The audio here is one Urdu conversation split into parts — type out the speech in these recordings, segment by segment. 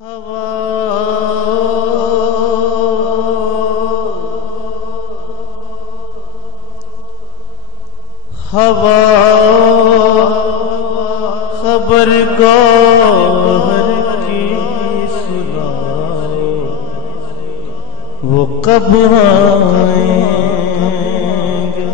ہوا خبر گوہر کی سناؤ، وہ کب آئیں گے،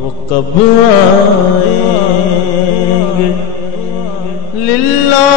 وہ کب آئیں گے، للہ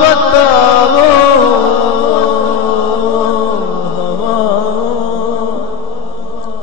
بتاؤ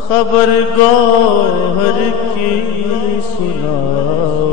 خبر گوہر کی سناؤ،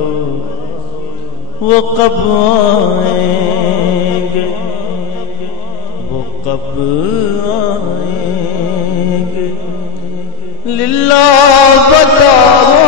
وہ کب آئیں گے، وہ کب آئیں گے، للہ بتاؤ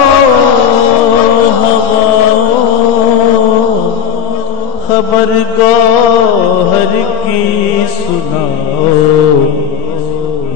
خبر گوہر کی سناؤ،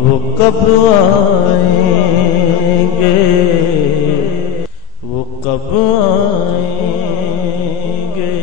وہ کب آئیں گے، وہ کب آئیں گے،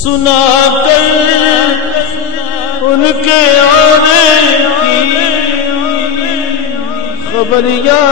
سنا کر ان کے آنے کی خبریاں،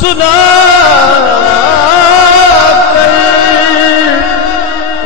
سنا کر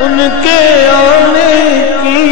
ان کے آنے کی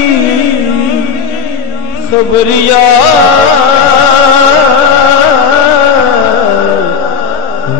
خبریاں،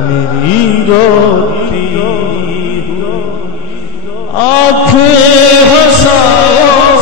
میری روتی آنکھیں ہنساؤ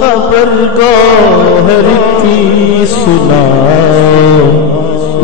خبر گوہر کی سناؤ،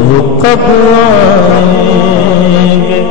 وہ کب آئیں گے،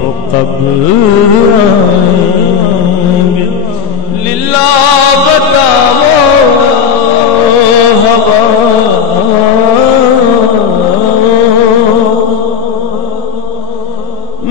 وہ کب آئیں گے، للہ بتاؤ ہوا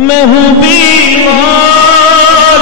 میں ہوں بیمار،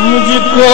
مجھ کو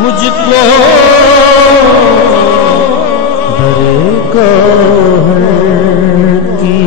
مجھ کو در گوہر کی،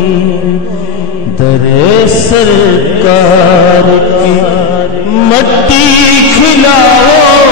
در سرکار کی مٹی کھلاؤ،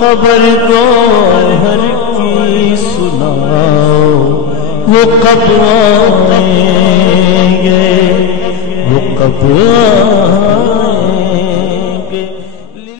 خبر گوہر کی سناؤ، وہ کب آئیں گے، وہ کب